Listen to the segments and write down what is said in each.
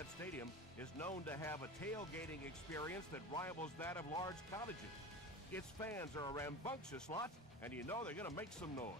Arrowhead Stadium is known to have a tailgating experience that rivals that of large cottages. Its fans are a rambunctious lot, and you know they're going to make some noise.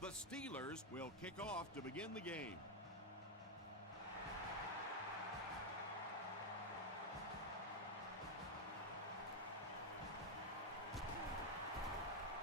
The Steelers will kick off to begin the game.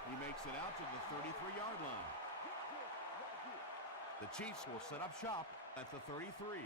He makes it out to the 33-yard line. The Chiefs will set up shop at the 33.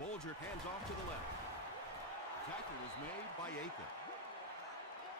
Bulger hands off to the left. Tackle was made by Aiken.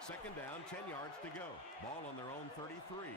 Second down, 10 yards to go. Ball on their own 33.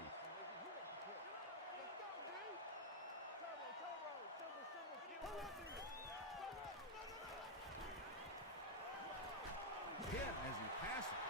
Hit as he passes.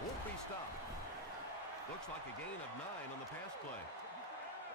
Won't be stopped. Looks like a gain of 9 on the pass play.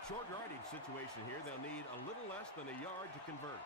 Short yardage situation here. They'll need a little less than a yard to convert.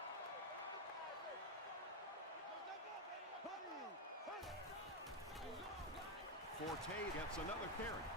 Forte gets another carry.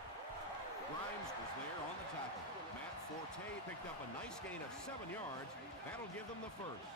Grimes was there on the tackle. Matt Forte picked up a nice gain of 7 yards. That'll give them the first.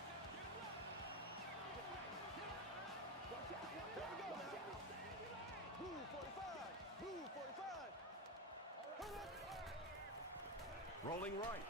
Rolling right.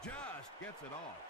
Just gets it off.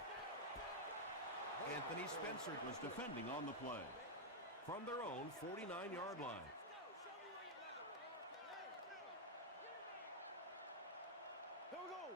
Anthony Spencer was defending on the play. From their own 49-yard line. Here we go.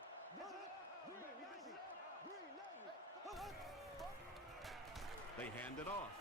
They hand it off.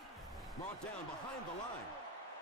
Brought down behind the line.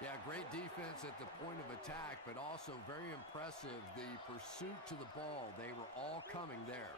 Yeah, great defense at the point of attack, but also very impressive the pursuit to the ball. They were all coming there.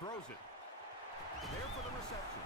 Throws it. There for the reception.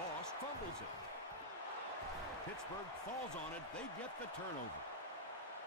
Moss fumbles it. Pittsburgh falls on it. They get the turnover.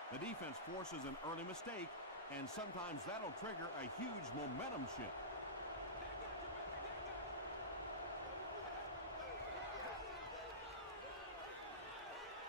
The defense forces an early mistake, and sometimes that'll trigger a huge momentum shift.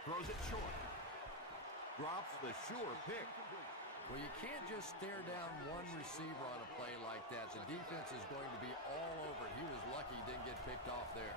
Throws it short. Drops the sure pick. Well, you can't just stare down one receiver on a play like that. The defense is going to be all over it. He was lucky he didn't get picked off there.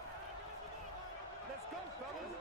Let's go, fellas.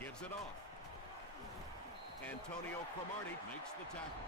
Gives it off. Antonio Cromartie makes the tackle.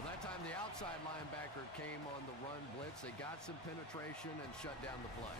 Well, that time the outside linebacker came on the run blitz. They got some penetration and shut down the play.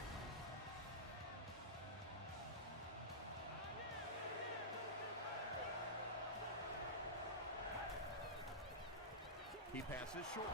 He passes short.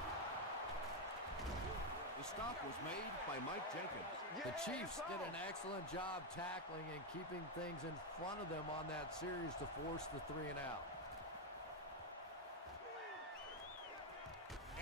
The stop was made by Mike Jenkins. The Chiefs did an excellent job tackling and keeping things in front of them on that series to force the 3 and out.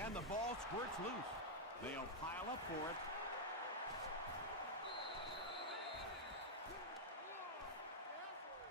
And the ball squirts loose. They'll pile up for it.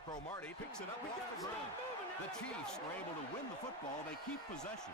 Cromartie picks it up off the ground. The Chiefs are able to win the football. They keep possession.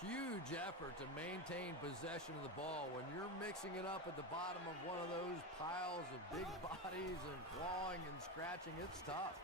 Huge effort to maintain possession of the ball. When you're mixing it up at the bottom of one of those piles of big bodies and clawing and scratching, it's tough.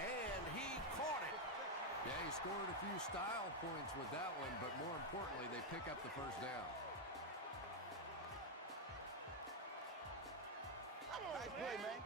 And he caught it. Yeah, he scored a few style points with that one, but more importantly, they pick up the first down. Nice play, man.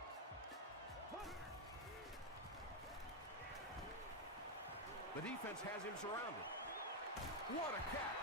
The defense has him surrounded. What a catch.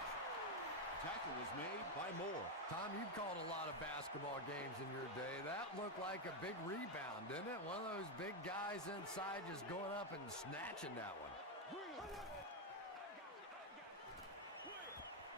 Tackle was made by Moore. Tom, you've called a lot of basketball games in your day. That looked like a big rebound, didn't it? One of those big guys inside just going up and snatching that one.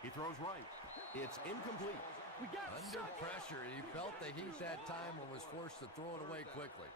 He throws right. It's incomplete. Under pressure, he felt the heat that time and was forced to throw it away quickly.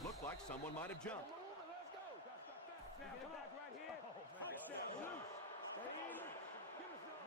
Looked like someone might have jumped. Let's go. Snap back right here. Touchdown. Loose. Stay in. Give us some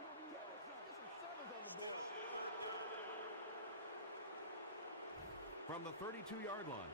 sevens on the board. From the 32-yard line.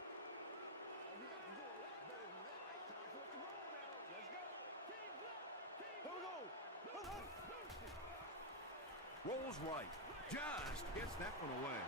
Rolls right. Just gets that one away.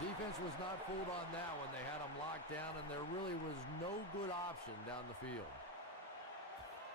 The defense was not fooled on that one. They had them locked down, and there really was no good option down the field.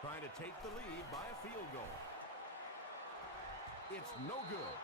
Trying to take the lead by a field goal. It's no good.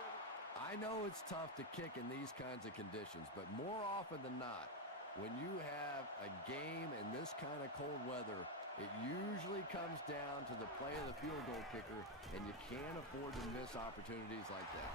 I know it's tough to kick in these kinds of conditions, but more often than not, when you have a game in this kind of cold weather, it usually comes down to the play of the field goal kicker, and you can't afford to miss opportunities like that.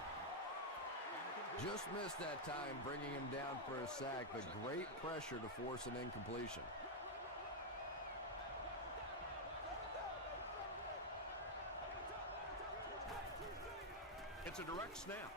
Just missed that time, bringing him down for a sack, but great pressure to force an incompletion. It's a direct snap.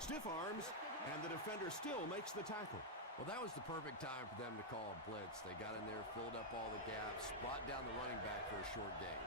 Stiff arms, and the defender still makes the tackle. Well, that was the perfect time for them to call a blitz. They got in there, filled up all the gaps, brought down the running back for a short gain.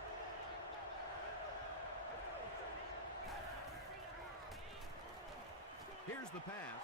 Here's the pass.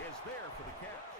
It's there for the catch.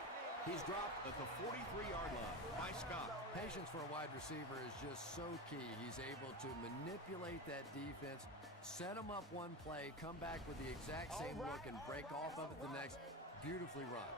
He's dropped at the 43-yard line by Scott. Patience for a wide receiver is just so key. He's able to manipulate that defense, set them up one play, come back with the exact same look, and break off of it the next. Beautifully run.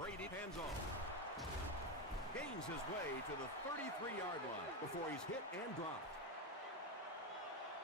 Brady hands off. Gains his way to the 33-yard line before he's hit and dropped.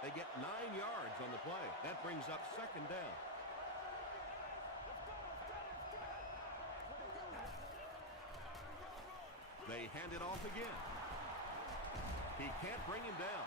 They get 9 yards on the play. That brings up second down. They hand it off again. He can't bring him down.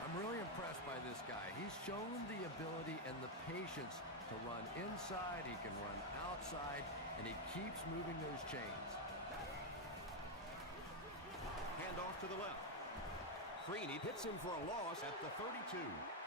I'm really impressed by this guy. He's shown the ability and the patience to run inside. He can run outside, and he keeps moving those chains. Hand off to the left. Freeney hits him for a loss at the 32.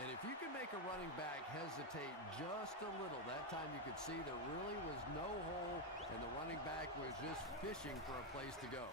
And if you can make a running back hesitate just a little, that time you could see there really was no hole, and the running back was just fishing for a place to go.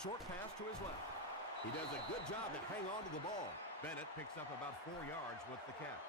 Short pass to his left. He does a good job at hang on to the ball. Bennett picks up about 4 yards with the catch.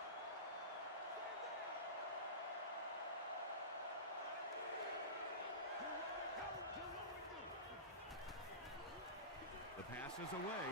The pass is away.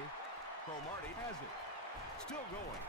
Cromartie has it. Still going.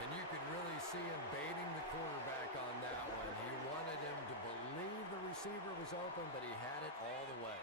And you can really see him baiting the quarterback on that one. He wanted him to believe the receiver was open, but he had it all the way.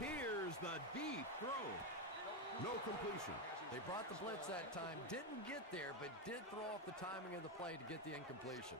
Here's the deep throw. No completion. They brought the blitz that time, didn't get there, but did throw off the timing of the play to get the incompletion.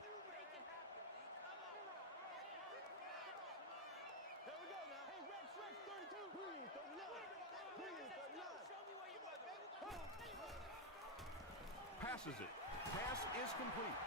Passes it. Pass is complete.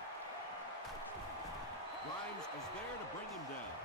Grimes is there to bring him down.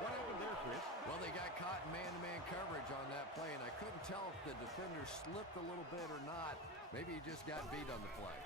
What happened there, Chris? Well, they got caught in man-to-man coverage on that play, and I couldn't tell if the defender slipped a little bit or not. Maybe he just got beat on the play.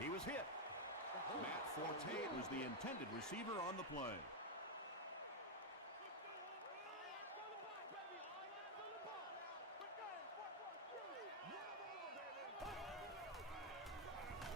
He was hit. Matt Forte was the intended receiver on the play.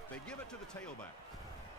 They give it to the tailback.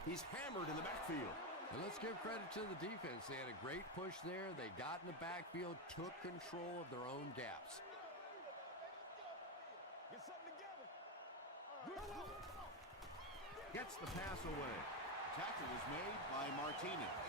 He's hammered in the backfield. And let's give credit to the defense. They had a great push there. They got in the backfield, took control of their own gaps. Get something together. Gets the pass away. Tackle was made by Martinez.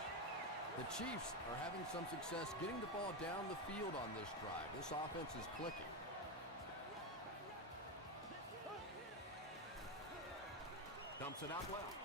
The Chiefs are having some success getting the ball down the field on this drive. This offense is clicking. Dumps it out left.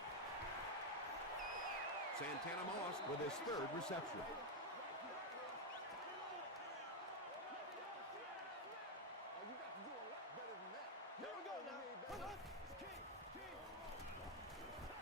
Santana Moss with his third reception.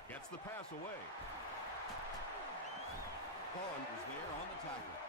Gets the pass away. Pond is there on the tackle.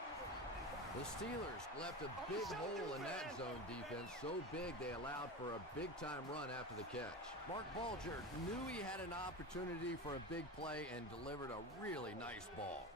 The Steelers left a big hole in that zone defense, so big they allowed for a big-time run after the catch. Mark Bulger knew he had an opportunity for a big play and delivered a really nice ball.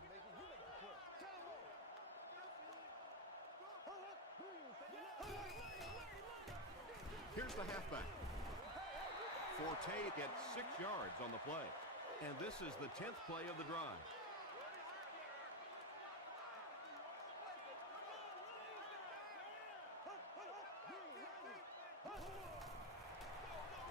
Here's the halfback. Forte gets 6 yards on the play. And this is the 10th play of the drive.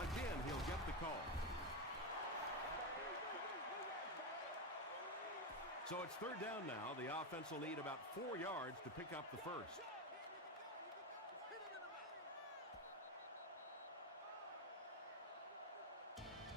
Again, he'll get the call. So it's third down now. The offense will need about 4 yards to pick up the first.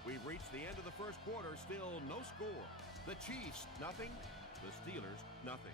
We've reached the end of the first quarter. Still no score. The Chiefs, nothing. The Steelers, nothing.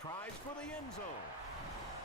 Tries for the end zone.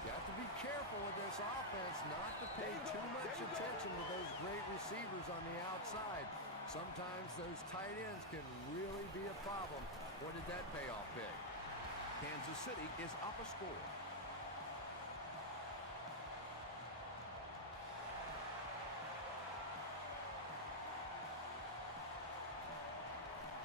You have to be careful with this offense not to pay too much attention to those great receivers on the outside. Sometimes those tight ends can really be a problem. Or did that pay off big? Kansas City is up a score.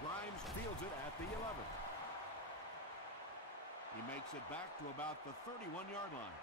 Grimes fields it at the 11. He makes it back to about the 31-yard line.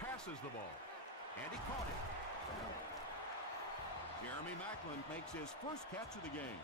Passes the ball, and he caught it. Jeremy Maclin makes his first catch of the game.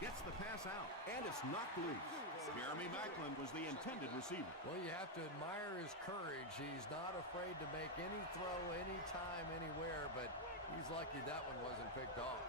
Gets the pass out, and it's knocked loose. Jeremy Maclin was the intended receiver. Well, you have to admire his courage. He's not afraid to make any throw, anytime, anywhere, but he's lucky that one wasn't picked off.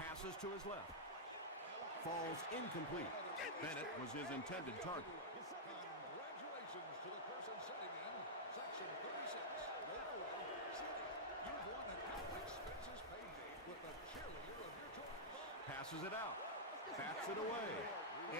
Passes to his left. Falls incomplete. Bennett was his intended target. Congratulations to the person sitting in section 36. You've won an out expenses paid date with the cheerleader of your choice. Passes it out. Bats it away.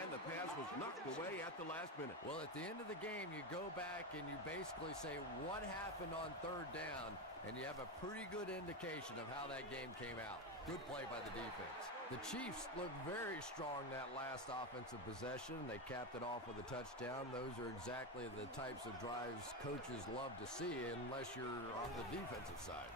And the pass was knocked away at the last minute. Well, at the end of the game, you go back and you basically say what happened on third down, and you have a pretty good indication of how that game came out. Good play by the defense. The Chiefs looked very strong that last offensive possession. They capped it off with a touchdown. Those are exactly the types of drives coaches love to see unless you're on the defensive side.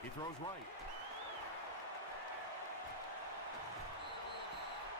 He throws right.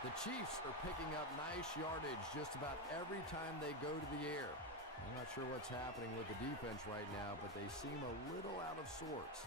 The Chiefs are picking up nice yardage just about every time they go to the air. I'm not sure what's happening with the defense right now, but they seem a little out of sorts.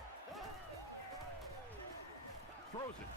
Throws it.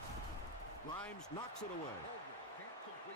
Grimes knocks it away.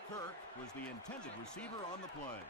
Kirk was the intended receiver on the play.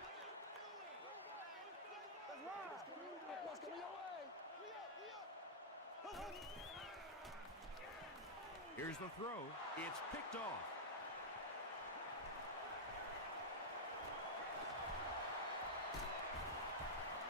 Here's the throw. It's picked off.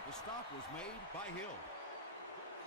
The stop was made by Hill.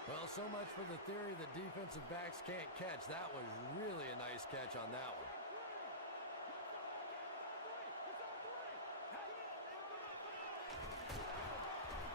Well, so much for the theory that defensive backs can't catch. That was really a nice catch on that one.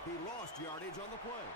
He lost yardage on the play.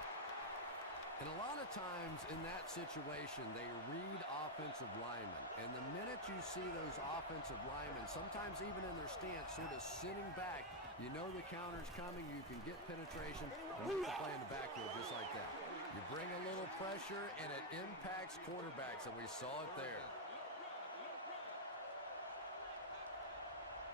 And a lot of times in that situation, they read offensive linemen. And the minute you see those offensive linemen, sometimes even in their stance, sort of sitting back, you know the counter's coming, you can get penetration, and you can play in the backfield just like that. You bring a little pressure, and it impacts quarterbacks, and we saw it there.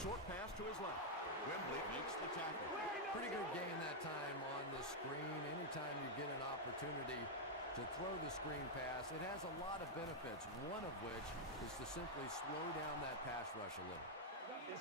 Short pass to his left. Wembley makes the tackle. Pretty good gain that time on the screen. Anytime you get an opportunity to throw the screen pass, it has a lot of benefits, one of which is to simply slow down that pass rush a little.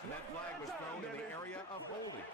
And that flag was thrown in the area of holding.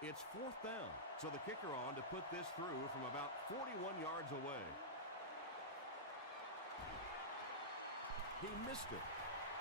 It's fourth down, so the kicker on to put this through from about 41 yards away. He missed it.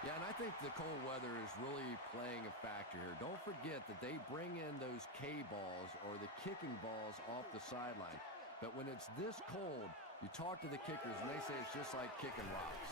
Yeah, and I think the cold weather is really playing a factor here. Don't forget that they bring in those K balls or the kicking balls off the sideline. But when it's this cold, You talk to the kickers, and they say it's just like kicking rocks.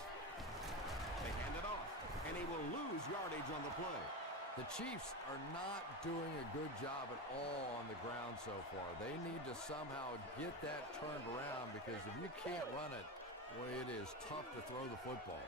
They hand it off, and he will lose yardage on the play. The Chiefs are not doing a good job at all on the ground so far. They need to somehow get that turned around, because if you can't run it, boy, it is tough to throw the football.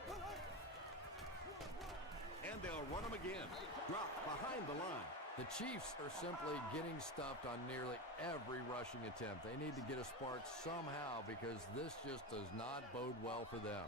And they'll run him again. Drop behind the line. The Chiefs are simply getting stuffed on nearly every rushing attempt. They need to get a spark somehow, because this just does not bode well for them.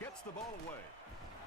Gets the ball away.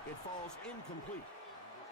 It falls incomplete.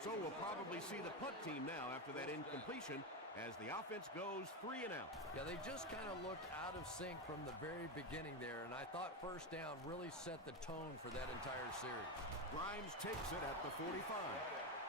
So we'll probably see the punt team now after that incompletion as the offense goes 3 and out. Yeah, they just kind of looked out of sync from the very beginning there, and I thought first down really set the tone for that entire series. Grimes takes it at the 45.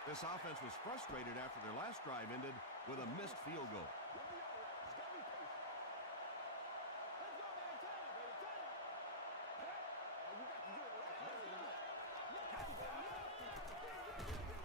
This offense was frustrated after their last drive ended with a missed field goal.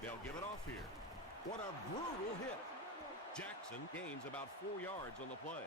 They'll give it off here. What a brutal hit. Jackson gains about 4 yards on the play.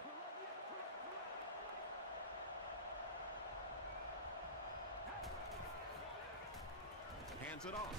Hands it off.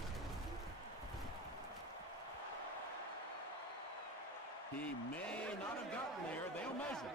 He may not have gotten there. They'll measure.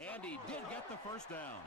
And he did get the first down.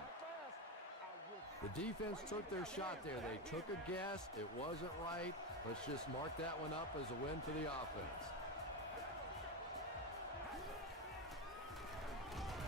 The defense took their shot there. They took a guess. It wasn't right. Let's just mark that one up as a win for the offense.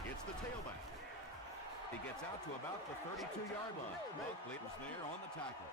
It's the tailback. He gets out to about the 32-yard line. Buckley was there on the tackle.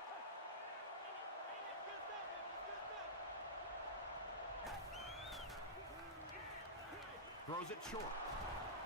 Throws it short.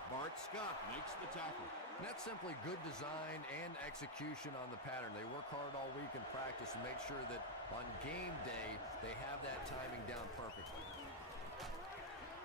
Bart Scott makes the tackle. And that's simply good design and execution on the pattern. They work hard all week in practice and make sure that on game day they have that timing down perfectly.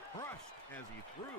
Crushed as he threw.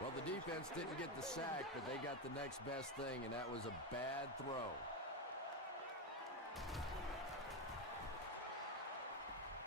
Well, the defense didn't get the sack, but they got the next best thing, and that was a bad throw.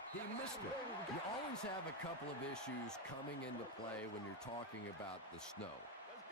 He missed it. You always have a couple of issues coming into play when you're talking about the snow.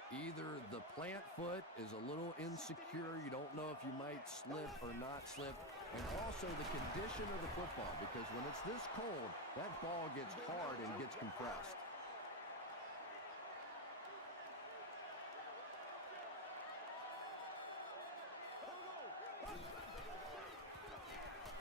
Either the plant foot is a little insecure, you don't know if you might slip or not slip, and also the condition of the football, because when it's this cold, that ball gets hard and gets compressed.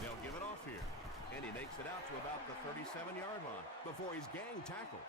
They'll give it off here. And he makes it out to about the 37-yard line before he's gang tackled.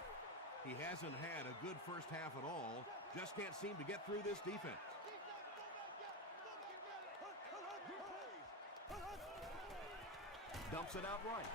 He hasn't had a good first half at all. Just can't seem to get through this defense. Dumps it out right.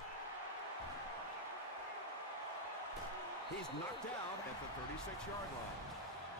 He's knocked out at the 36-yard line.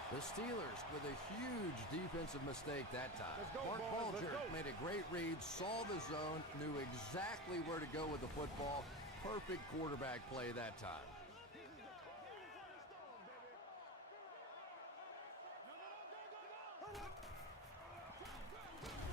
The Steelers with a huge defensive mistake that time. Mark Bulger made a great read, saw the zone, knew exactly where to go with the football. Perfect quarterback play that time.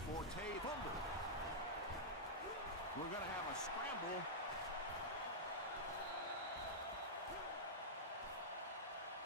Forte fumble. We're going to have a scramble.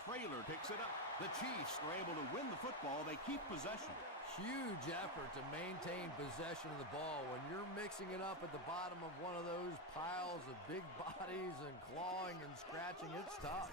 Traylor picks it up. The Chiefs are able to win the football. They keep possession. Huge effort to maintain possession of the ball. When you're mixing it up at the bottom of one of those piles of big bodies and clawing and scratching, it's tough.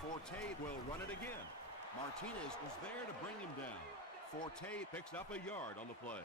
Forte will run it again. Martinez was there to bring him down. Forte picks up a yard on the play.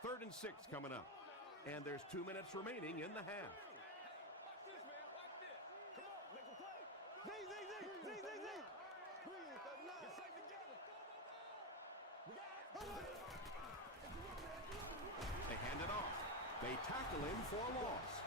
Third and 6 coming up. And there's 2 minutes remaining in the half. They hand it off. They tackle him for a loss.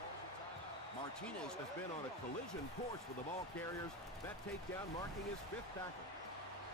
Martinez has been on a collision course with the ball carriers. That takedown marking his 5th tackle.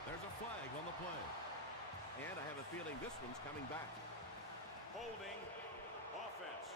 There's a flag on the play. And I have a feeling this one's coming back. Holding offense.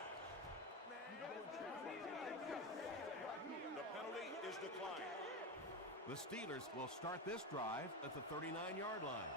The penalty is declined. The Steelers will start this drive at the 39-yard line.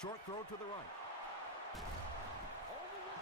Short throw to the right.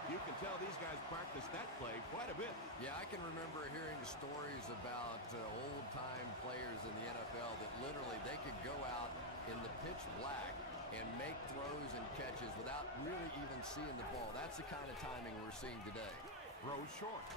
You can tell these guys practice that play quite a bit. Yeah, I can remember hearing stories about old-time players in the NFL that literally they could go out in the pitch black and make throws and catches without really even seeing the ball. That's the kind of timing we're seeing today. Throws short.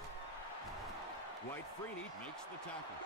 White Freeney makes the tackle.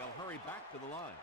They'll hurry back to the line.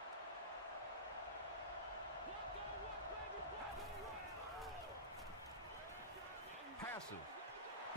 Passes.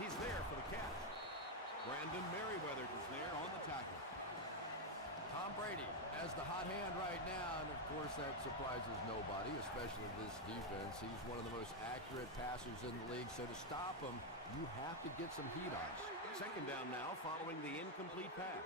He's there for the catch. Brandon Merriweather is there on the tackle. Tom Brady as the hot hand right now, and of course that surprises nobody, especially this defense. He's one of the most accurate passers in the league, so to stop him, you have to get some heat on him. Second down now following the incomplete pass.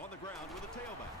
On the ground with a tailback.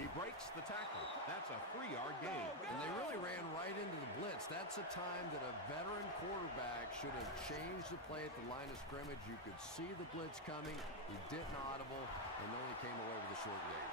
He breaks the tackle. That's a 3-yard gain. And they really ran right into the blitz. That's a time that a veteran quarterback should have changed the play at the line of scrimmage. You could see the blitz coming. He didn't audible, and then he came away with a short gain.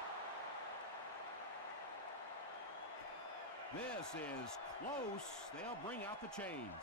This is close. They'll bring out the chains.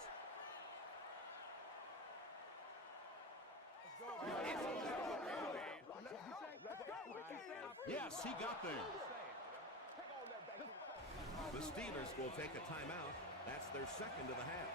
Yes, he got there. The Steelers will take a timeout. That's their second of the half.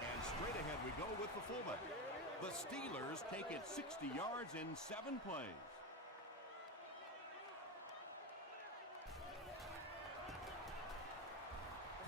And straight ahead we go with the fullback. The Steelers take it 60 yards in 7 plays.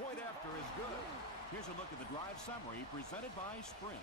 Point after is good. Here's a look at the drive summary presented by Sprint.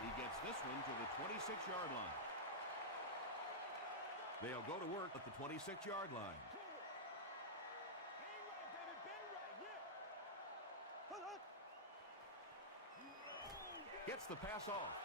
He gets this one to the 26-yard line. They'll go to work at the 26-yard line. Gets the pass off.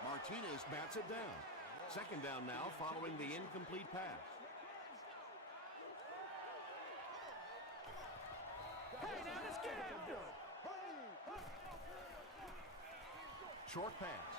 Martinez bats it down. Second down now following the incomplete pass. Hey, now let's get after him. Short pass.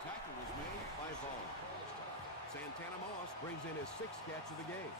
Tackle was made by Vaughn. Santana Moss brings in his 6th catch of the game.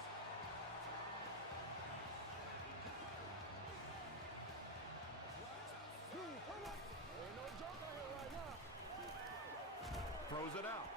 Throws it out.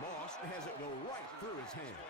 Moss has it go right through his hand.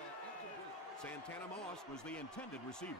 Santana Moss was the intended receiver.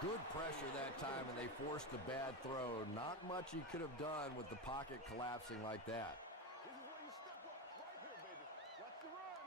Good pressure that time, and they forced a bad throw. Not much he could have done with the pocket collapsing like that. This is where you step up. Right here, baby. Watch the run.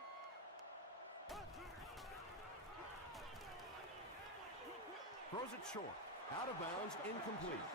Throws it short. Out of bounds, incomplete.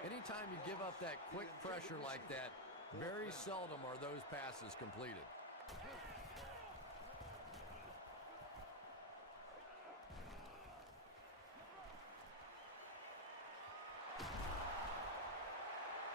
Anytime you give up that quick pressure like that, very seldom are those passes completed.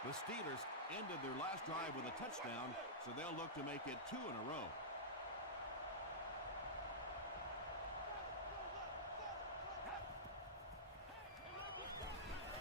The Steelers ended their last drive with a touchdown, so they'll look to make it 2 in a row.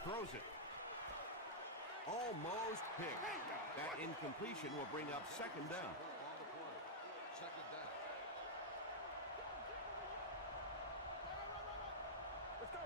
Throws it. Almost picked. That incompletion will bring up second down. Let's go.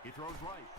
He throws right.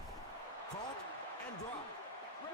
Caught and dropped.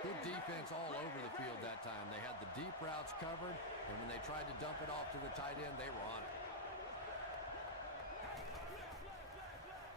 Good defense all over the field that time. They had the deep routes covered, and when they tried to dump it off to the tight end, they were on it.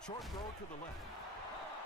Short throw to the left.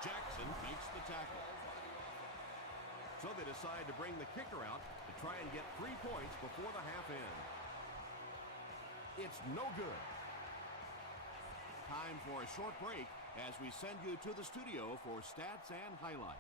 Jackson makes the tackle. So they decide to bring the kicker out to try and get 3 points before the half end. It's no good. Time for a short break as we send you to the studio for stats and highlights.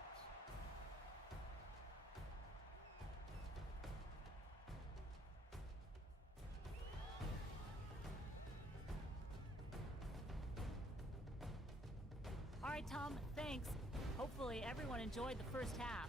All right, Tom, thanks. Hopefully everyone enjoyed the first half.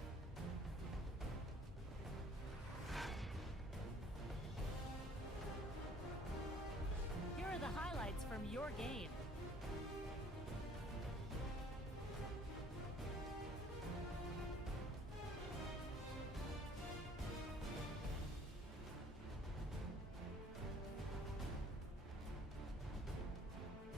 Here are the highlights from your game.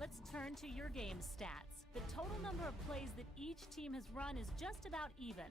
Let's turn to your game's stats. The total number of plays that each team has run is just about even.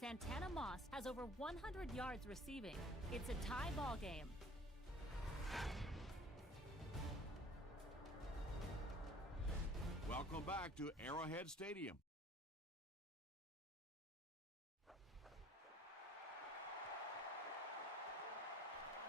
Santana Moss has over 100 yards receiving. It's a tie ball game. Welcome back to Arrowhead Stadium.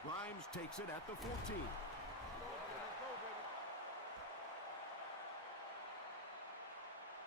Grimes takes it at the 14.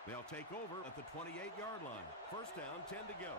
They'll take over at the 28-yard line. First down, 10 to go.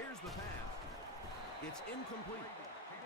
Here's the pass. It's incomplete.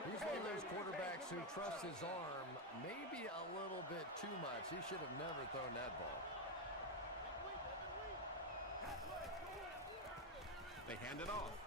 He's one of those quarterbacks who trusts his arm maybe a little bit too much. He should have never thrown that ball. They hand it off.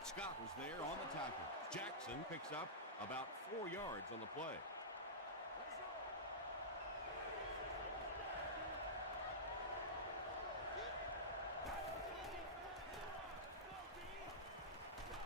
Scott was there on the tackle. Jackson picks up about 4 yards on the play.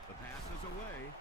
The pass is away.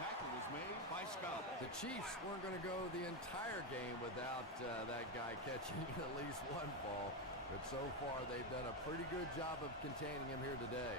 Tackle was made by Scott. The Chiefs weren't going to go the entire game without that guy catching at least one ball. But so far, they've done a pretty good job of containing him here today.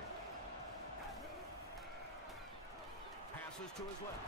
Passes to his left.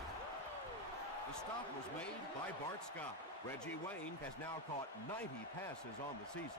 The stop was made by Bart Scott. Reggie Wayne has now caught 90 passes on the season.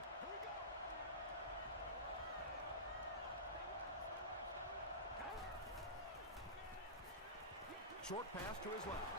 Short pass to his left.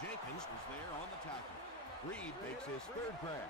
Jenkins was there on the tackle. Reed makes his third grab.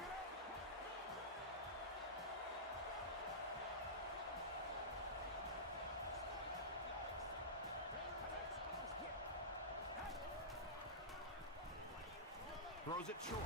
Throws it short.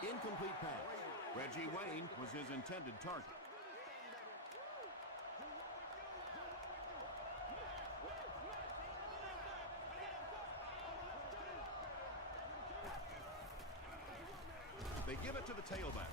Incomplete pass. Reggie Wayne was his intended target. They give it to the tailback.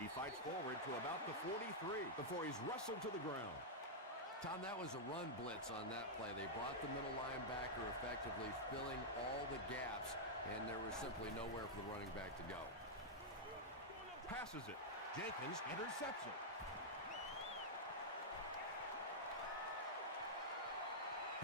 He fights forward to about the 43 before he's wrestled to the ground. Tom, that was a run blitz on that play. They brought the middle linebacker effectively filling all the gaps, and there was simply nowhere for the running back to go. Passes it. Jenkins intercepts it.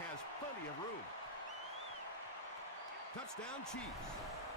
Has plenty of room. Touchdown Chiefs.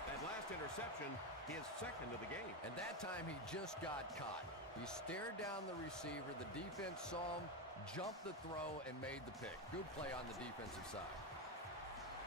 That last interception, his second of the game. And that time he just got caught. He stared down the receiver. The defense saw him, jumped the throw, and made the pick. Good play on the defensive side.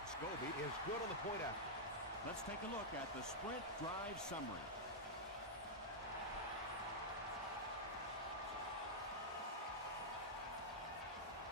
Scobie is good on the point after. Let's take a look at the sprint drive summary.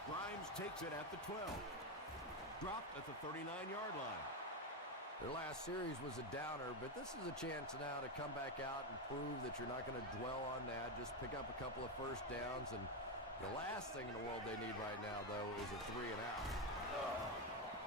Grimes takes it at the 12. Dropped at the 39-yard line. Their last series was a downer, but this is a chance now to come back out and prove that you're not going to dwell on that. Just pick up a couple of first downs, and the last thing in the world they need right now, though, is a 3 and out.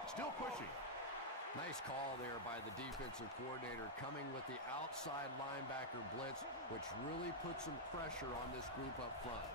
Still pushing. Nice call there by the defensive coordinator, coming with the outside linebacker blitz, which really puts some pressure on this group up front.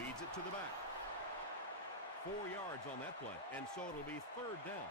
Feeds it to the back. 4 yards on that play, and so it'll be 3rd down.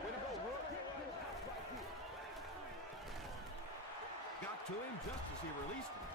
Way to go, Rook. Got to him just as he released it.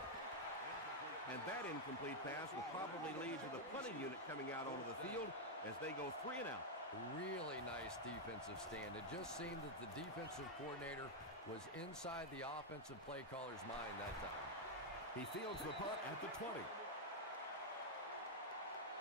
And that incomplete pass will probably lead to the punting unit coming out onto the field as they go 3 and out. Really nice defensive stand. It just seemed that the defensive coordinator was inside the offensive play caller's mind that time. He fields the punt at the 20.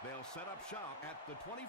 They'll set up shop at the 25.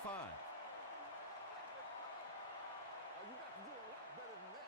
You got to do a lot better than that.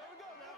There we go now.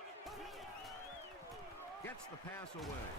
Gets the pass away.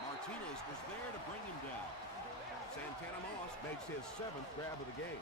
Martinez was there to bring him down. Santana Moss makes his 7th grab of the game.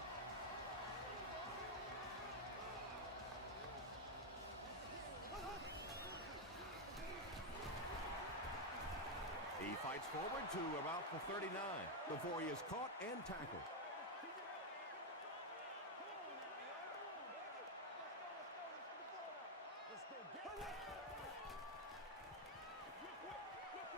He fights forward to about the 39 before he is caught and tackled.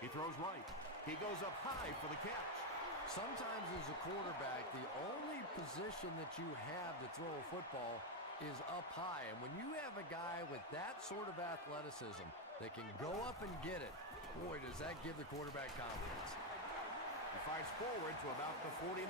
He throws right. He goes up high for the catch. Sometimes as a quarterback, the only position that you have to throw a football is up high. And when you have a guy with that sort of athleticism that can go up and get it, boy, does that give the quarterback confidence. He fights forward to about the 49.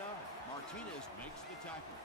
Martinez makes the tackle.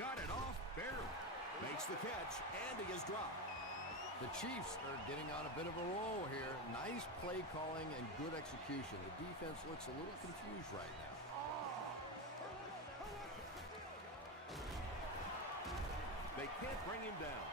Got it off barely. Makes the catch, and he is dropped. The Chiefs are getting on a bit of a roll here. Nice play calling and good execution. The defense looks a little confused right now. They can't bring him down.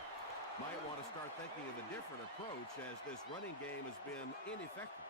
Might want to start thinking of a different approach as this running game has been ineffective.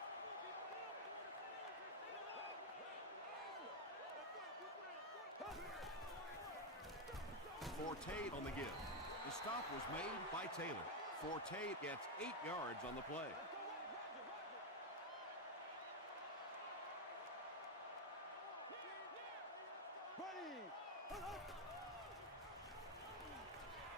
Forte on the give. The stop was made by Taylor. Forte gets 8 yards on the play.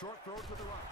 Short throw to the right.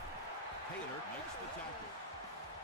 Taylor makes the tackle.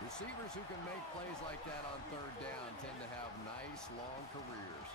Receivers who can make plays like that on 3rd down tend to have nice, long careers.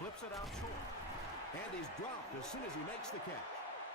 Flips it out short. And he's dropped as soon as he makes the catch.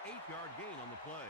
8-yard gain on the play.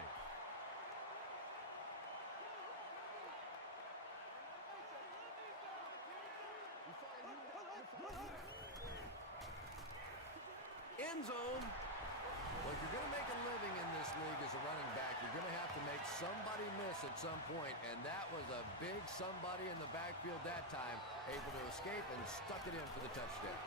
End zone. Well, if you're going to make a living in this league as a running back, you're going to have to make somebody miss at some point, and that was a big somebody in the backfield that time, able to escape and stuck it in for the touchdown.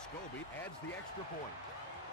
Scobie adds the extra point.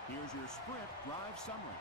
Here's your sprint drive summary.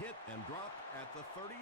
Hit and dropped at the 38.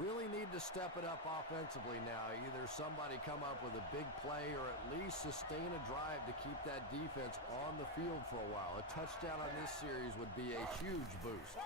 Really need to step it up offensively now. Either somebody come up with a big play or at least sustain a drive to keep that defense on the field for a while. A touchdown on this series would be a huge boost.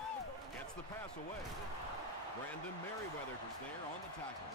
Gets the pass away. Brandon Merriweather is there on the tackle.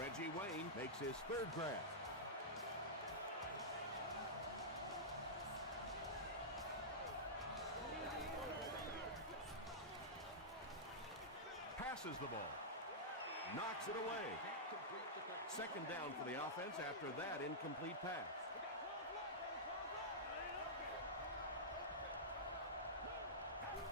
Reggie Wayne Makes his 3rd grab. passes the ball. Knocks it away. 2nd down for the offense after that incomplete pass.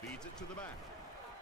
Feeds it to the back.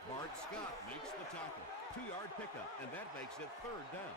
Bart Scott makes the tackle. 2-yard pickup, and that makes it 3rd down.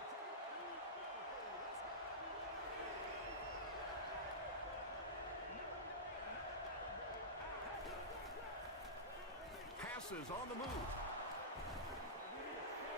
Passes on the move.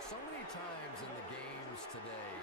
So many times in the games today,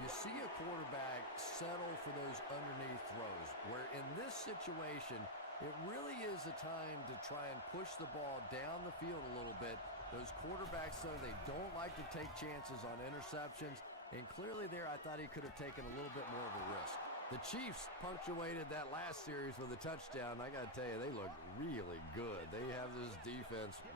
you see a quarterback settle for those underneath throws, where in this situation, it really is a time to try and push the ball down the field a little bit. Those quarterbacks, though, they don't like to take chances on interceptions, and clearly there I thought he could have taken a little bit more of a risk. The Chiefs punctuated that last series with a touchdown. I got to tell you, they look really good. They have this defense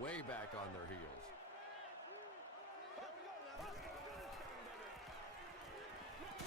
way back on their heels.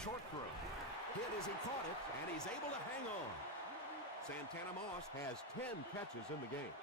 Short throw. Hit as he caught it, and he's able to hang on. Santana Moss has 10 catches in the game.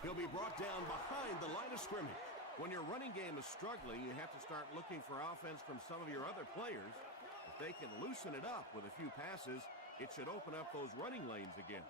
He'll be brought down behind the line of scrimmage. When your running game is struggling, you have to start looking for offense from some of your other players. If they can loosen it up with a few passes, it should open up those running lanes again.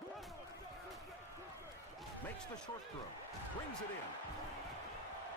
Makes the short throw. Brings it in.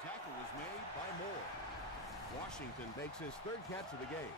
Tackle was made by Moore. Washington makes his third catch of the game.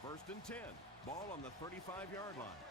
First and 10. Ball on the 35-yard line.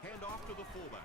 Hand off to the fullback.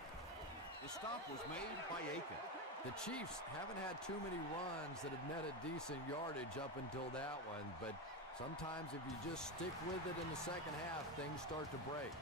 The stop was made by Aiken. The Chiefs haven't had too many runs that have netted decent yardage up until that one, but sometimes if you just stick with it in the second half, things start to break.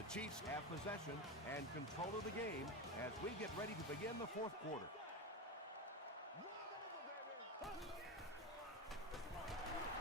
The Chiefs have possession and control of the game as we get ready to begin the fourth quarter.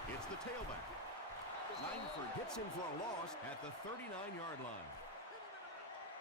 It's the tailback. Langford hits him for a loss at the 39-yard line.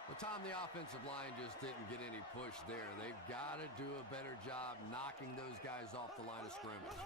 Well, Tom, the offensive line just didn't get any push there. They've got to do a better job knocking those guys off the line of scrimmage.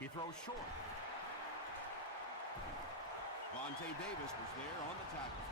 He throws short. Vontae Davis was there on the tackle.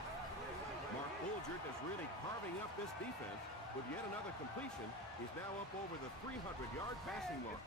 Mark Bulgert is really carving up this defense with yet another completion. He's now up over the 300-yard passing mark.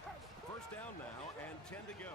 First down now and 10 to go.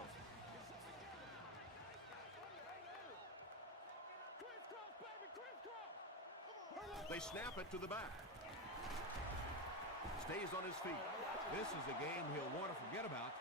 They snap it to the back. Stays on his feet. This is a game he'll want to forget about.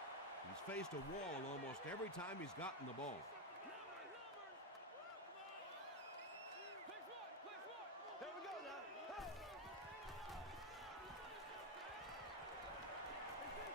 He's faced a wall almost every time he's gotten the ball.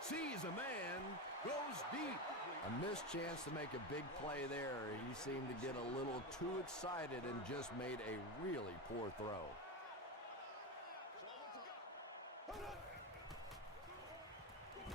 Sees a man, goes deep. A missed chance to make a big play there. He seemed to get a little too excited and just made a really poor throw.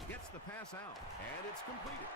Gets the pass out, and it's completed.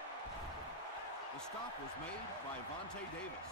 The stop was made by Vontae Davis.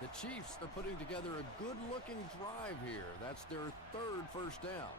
The Chiefs are putting together a good-looking drive here. That's their third first down.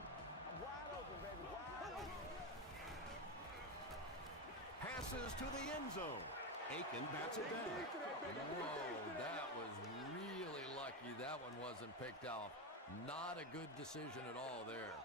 Passes to the end zone. Aiken bats it down. Whoa, that was really lucky. That one wasn't picked off. Not a good decision at all there.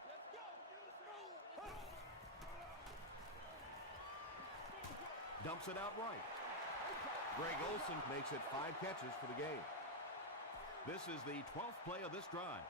Dumps it out right. Greg Olsen makes it 5 catches for the game. This is the 12th play of this drive.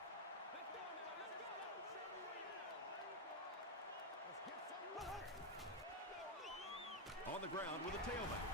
On the ground with a tailback.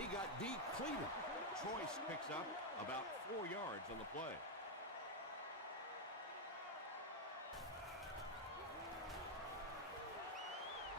He got depleted. Troyce picks up about 4 yards on the play.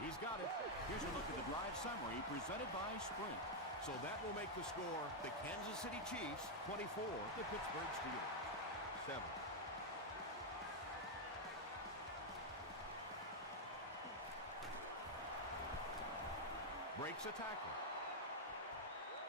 He's got it. Here's a look at the drive summary presented by Sprint. So that will make the score the Kansas City Chiefs 24, the Pittsburgh Steelers 7. Breaks a tackle.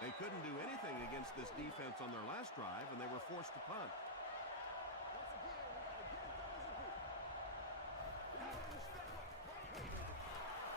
They couldn't do anything against this defense on their last drive, and they were forced to punt.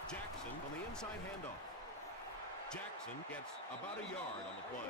Jackson on the inside handoff. Jackson gets about a yard on the play.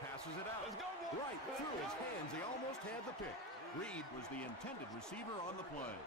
Passes it out. Right through his hands. He almost had the pick. Reed was the intended receiver on the play.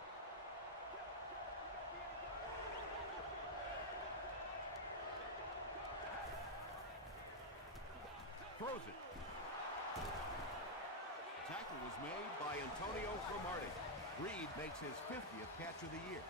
Throws it. Tackle was made by Antonio Cromartie. Reed makes his 50th catch of the year.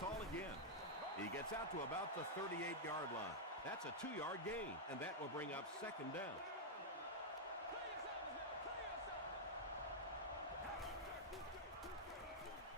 call again. He gets out to about the 38-yard line. That's a 2-yard gain, and that will bring up second down.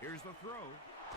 Here's the throw.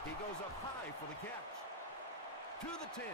He goes up high for the catch. To the 10.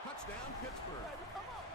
Touchdown, Pittsburgh.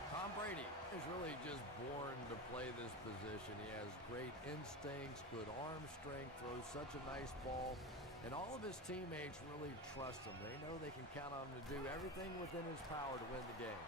Tom Brady is really just born to play this position. He has great instincts, good arm strength, throws such a nice ball, and all of his teammates really trust him. They know they can count on him to do everything within his power to win the game.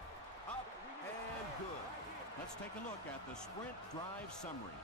Up and good. Let's take a look at the sprint drive summary.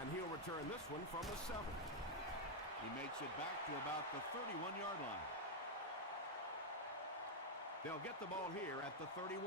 And he'll return this one from the 7. He makes it back to about the 31-yard line. They'll get the ball here at the 31.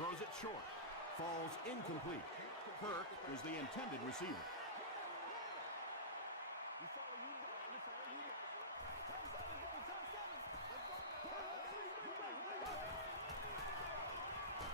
Throws it short. Falls incomplete. Kirk was the intended receiver.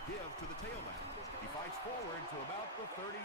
Give to the tailback. He fights forward to about the 33.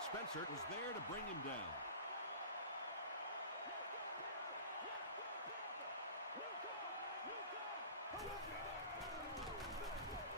Spencer was there to bring him down.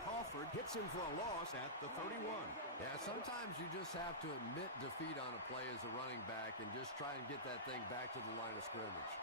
Crawford hits him for a loss at the 31. Yeah, sometimes you just have to admit defeat on a play as a running back and just try and get that thing back to the line of scrimmage.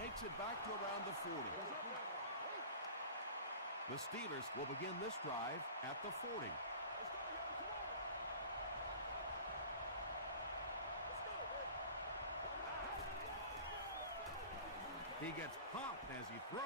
Takes it back to around the 40. The Steelers will begin this drive at the 40. He gets popped as he throws.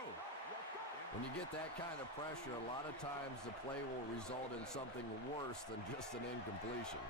When you get that kind of pressure, a lot of times the play will result in something worse than just an incompletion.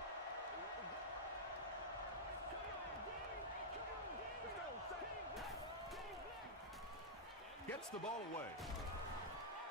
Gets the ball away.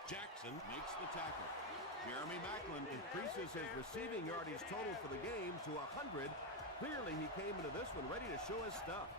Jackson makes the tackle. Jeremy Maclin increases his receiving yardage total for the game to 100. Clearly, he came into this one ready to show his stuff.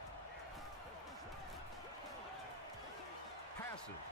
Passes.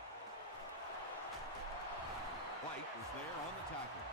White was there on the tackle.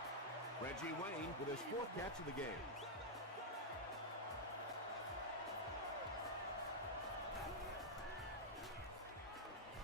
Reggie Wayne with his 4th catch of the game.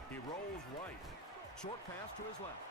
He rolls right. Short pass to his left.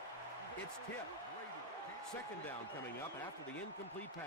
It's tipped. Second down coming up after the incomplete pass.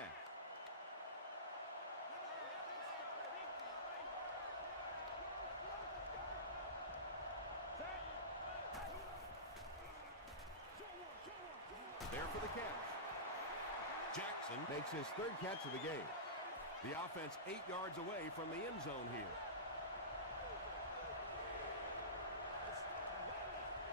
There for the catch. Jackson makes his 3rd catch of the game. The offense 8 yards away from the end zone here.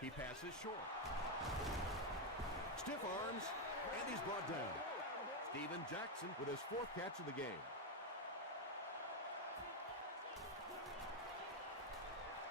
He passes short. Stiff arms, and he's brought down. Steven Jackson with his 4th catch of the game.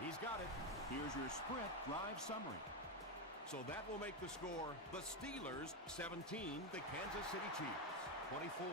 He's got it. Here's your sprint drive summary. So that will make the score the Steelers 17, the Kansas City Chiefs 24.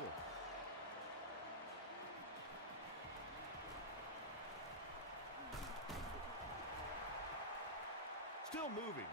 Still moving.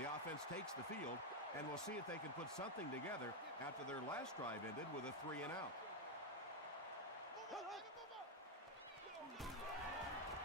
The offense takes the field, and we'll see if they can put something together after their last drive ended with a 3-and-out.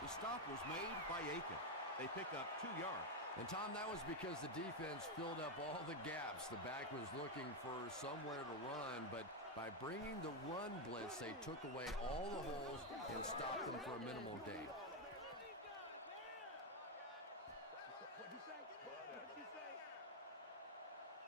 The stop was made by Aiken. They pick up 2 yards. And, Tom, that was because the defense filled up all the gaps. The back was looking for somewhere to run, but by bringing the run blitz, they took away all the holes and stopped them for a minimal gain.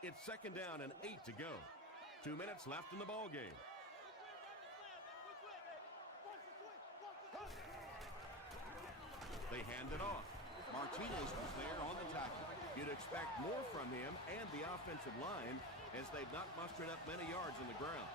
It's second down and 8 to go. 2 minutes left in the ball game. They hand it off. Martinez was there on the tackle. You'd expect more from him and the offensive line as they've not mustered up many yards on the ground.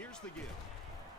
Here's the give.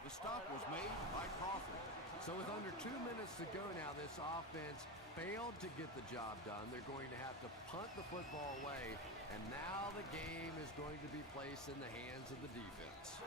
The stop was made by Crawford. So with under 2 minutes to go now, this offense failed to get the job done. They're going to have to punt the football away, and now the game is going to be placed in the hands of the defense.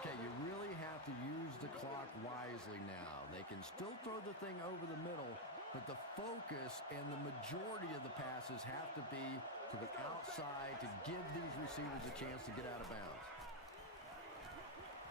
Okay, you really have to use the clock wisely now. They can still throw the thing over the middle, but the focus and the majority of the passes have to be to the outside to give these receivers a chance to get out of bounds.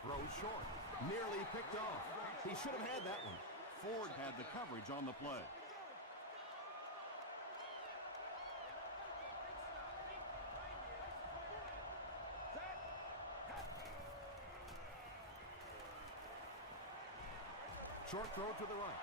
Throws short. Nearly picked off. He should have had that one. Ford had the coverage on the play. Short throw to the right.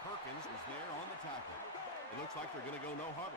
Perkins is there on the tackle. It looks like they're going to go no huddle.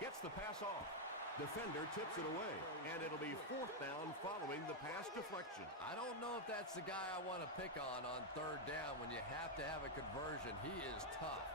Gets the pass off. Defender tips it away, and it'll be 4th down following the pass deflection. I don't know if that's the guy I want to pick on 3rd down when you have to have a conversion. He is tough.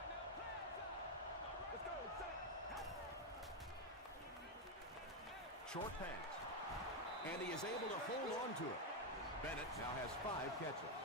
Short pass. And he is able to hold on to it. Bennett now has 5 catches.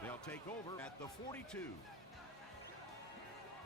They'll take over at the 42.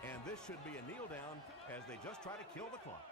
And this should be a kneel down as they just try to kill the clock.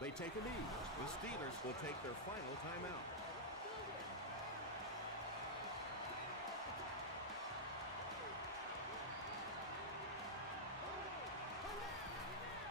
They take a knee. The Steelers will take their final timeout.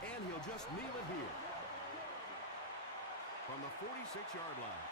And he'll just kneel it here. From the 46-yard line.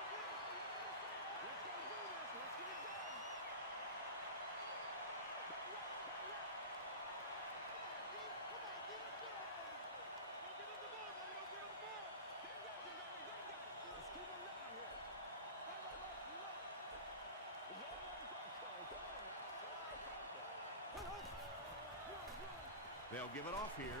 They'll give it off here.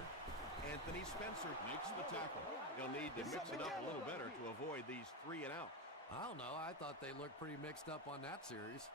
Anthony Spencer makes the tackle. He'll need to mix it up a little better to avoid these 3 and out. I don't know. I thought they looked pretty mixed up on that series.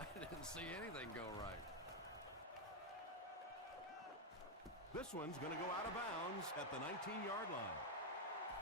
I didn't see anything go right. This one's going to go out of bounds at the 19-yard line.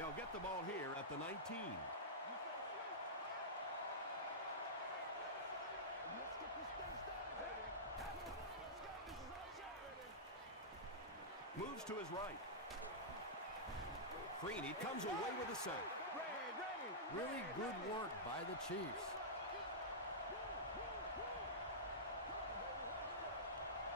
They'll get the ball here at the 19. Moves to his right. Freeney comes away with a sack. Really good work by the Chiefs.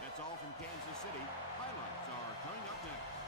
That's all from Kansas City. Highlights are coming up next.